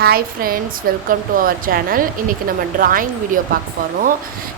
Hi friends, welcome to our channel. இன்னைக்கு நம்ம drawing video பார்க்க போறோம்.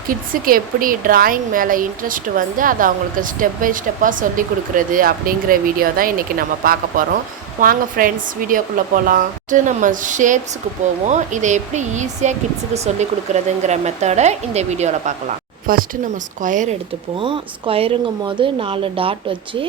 கிட்ஸுக்கு எப்படி drawing மேல இன்ட்ரஸ்ட் வந்து அதை அவங்களுக்கு ஸ்டெப் பை ஸ்டெப்பாக சொல்லி கொடுக்குறது அப்படிங்கிற வீடியோ தான் இன்னைக்கு நம்ம பார்க்க போகிறோம். வாங்க ஃப்ரெண்ட்ஸ் வீடியோக்குள்ளே போகலாம். ஃபஸ்ட்டு நம்ம ஷேப்ஸுக்கு போவோம். இதை எப்படி ஈஸியாக கிட்ஸுக்கு சொல்லி கொடுக்குறதுங்கிற மெத்தடை இந்த வீடியோவில் பார்க்கலாம். ஃபஸ்ட்டு நம்ம ஸ்கொயர் எடுத்துப்போம். ஸ்கொயருங்கும் போது 4 டாட் வச்சு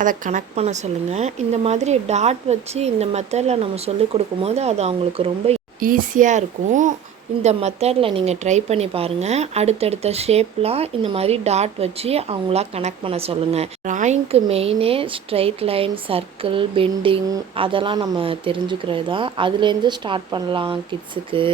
அதை கனெக்ட் பண்ண சொல்லுங்கள். இந்த மாதிரி டாட் வச்சு இந்த மெத்தடில் நம்ம சொல்லிக் கொடுக்கும்போது அது அவங்களுக்கு ரொம்ப ஈஸியாக இருக்கும். இந்த மெத்தடில் நீங்கள் ட்ரை பண்ணி பாருங்கள். அடுத்தடுத்த ஷேப்லாம் இந்த மாதிரி டாட் வச்சு அவங்களா கனெக்ட் பண்ண சொல்லுங்கள். ட்ராயிங்க்கு மெயினே ஸ்ட்ரைட் லைன், சர்க்கிள், பெண்டிங் அதெல்லாம் நம்ம தெரிஞ்சுக்கிறது தான். அதுலேருந்து ஸ்டார்ட் பண்ணலாம் கிட்ஸுக்கு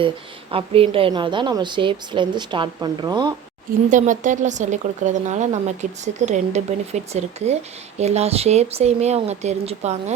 அப்படின்றதுனால தான் நம்ம ஷேப்ஸ்லேருந்து ஸ்டார்ட் பண்ணுறோம். இந்த மெத்தடில் சொல்லிக் கொடுக்குறதுனால நம்ம கிட்ஸுக்கு 2 பெனிஃபிட்ஸ் இருக்குது. எல்லா ஷேப்ஸையுமே அவங்க தெரிஞ்சுப்பாங்க.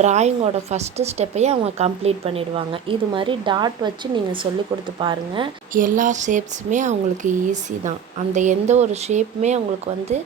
ட்ராயிங்கோட ஃபஸ்ட்டு ஸ்டெப்பையும் அவங்க கம்ப்ளீட் பண்ணிடுவாங்க. இது மாதிரி டாட் வச்சு நீங்கள் சொல்லிக் கொடுத்து பாருங்கள். எல்லா ஷேப்ஸுமே அவங்களுக்கு ஈஸி தான். அந்த எந்த ஒரு ஷேப்புமே அவங்களுக்கு வந்து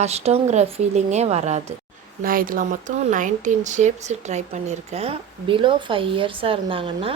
கஷ்டங்கிற ஃபீலிங்கே வராது. நான் இதில் மொத்தம் 19 ஷேப்ஸ் ட்ரை பண்ணியிருக்கேன். பிலோ 5 இயர்ஸாக இருந்தாங்கன்னா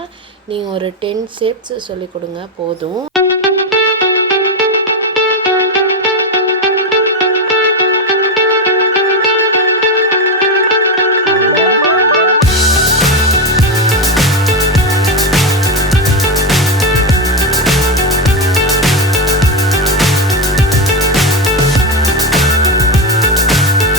நீங்கள் ஒரு 10 ஷேப்ஸ் சொல்லிக் கொடுங்க போதும்.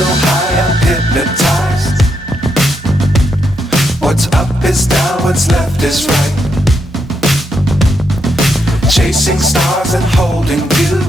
So high I'm hypnotized. What's up is down, what's left is right. Chasing stars and holding you.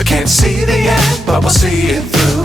I can't see the end, but we'll see it through.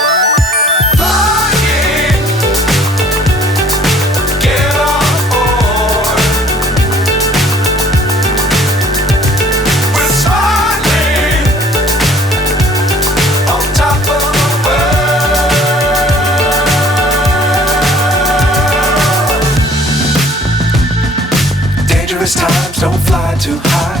Times don't fly too high.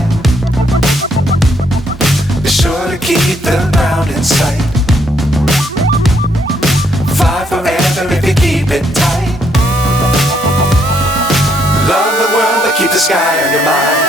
Be sure to keep the ground in sight. Fly forever if you keep it tight. Love the world but keep the sky on your mind.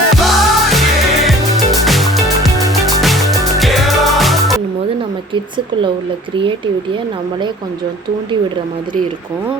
போது நம்ம கிட்ஸுக்குள்ளே உள்ள க்ரியேட்டிவிட்டியை நம்மளே கொஞ்சம் தூண்டி விடுற மாதிரி இருக்கும்.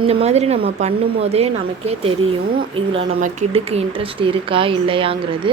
இந்த மாதிரி நம்ம பண்ணும்போதே நமக்கே தெரியும் இதில் நம்ம கிட்டுக்கு இன்ட்ரெஸ்ட் இருக்கா இல்லையாங்கிறது.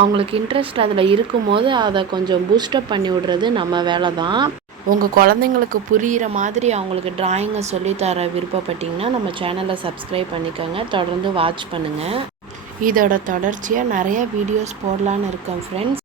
அவங்களுக்கு இன்ட்ரெஸ்ட் அதில் இருக்கும்போது அதை கொஞ்சம் பூஸ்டப் பண்ணி விடுறது நம்ம வேலை தான். உங்கள் குழந்தைங்களுக்கு புரிகிற மாதிரி அவங்களுக்கு ட்ராயிங்கை சொல்லித்தர விருப்பப்பட்டிங்கன்னா நம்ம சேனலை சப்ஸ்கிரைப் பண்ணிக்கோங்க. தொடர்ந்து வாட்ச் பண்ணுங்கள். இதோட தொடர்ச்சியாக நிறைய வீடியோஸ் போடலான்னு இருக்கேன் ஃப்ரெண்ட்ஸ்.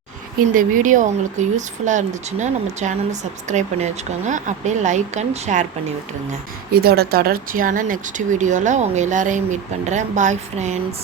இந்த வீடியோ உங்களுக்கு யூஸ்ஃபுல்லாக இருந்துச்சுன்னா நம்ம சேனலை சப்ஸ்கிரைப் பண்ணி வச்சுக்கோங்க. அப்படியே லைக் அண்ட் ஷேர் பண்ணி விட்டுருங்க. இதோட தொடர்ச்சியான நெக்ஸ்ட் வீடியோவில் உங்கள் எல்லாரையும் மீட் பண்ணுறேன். Bye friends.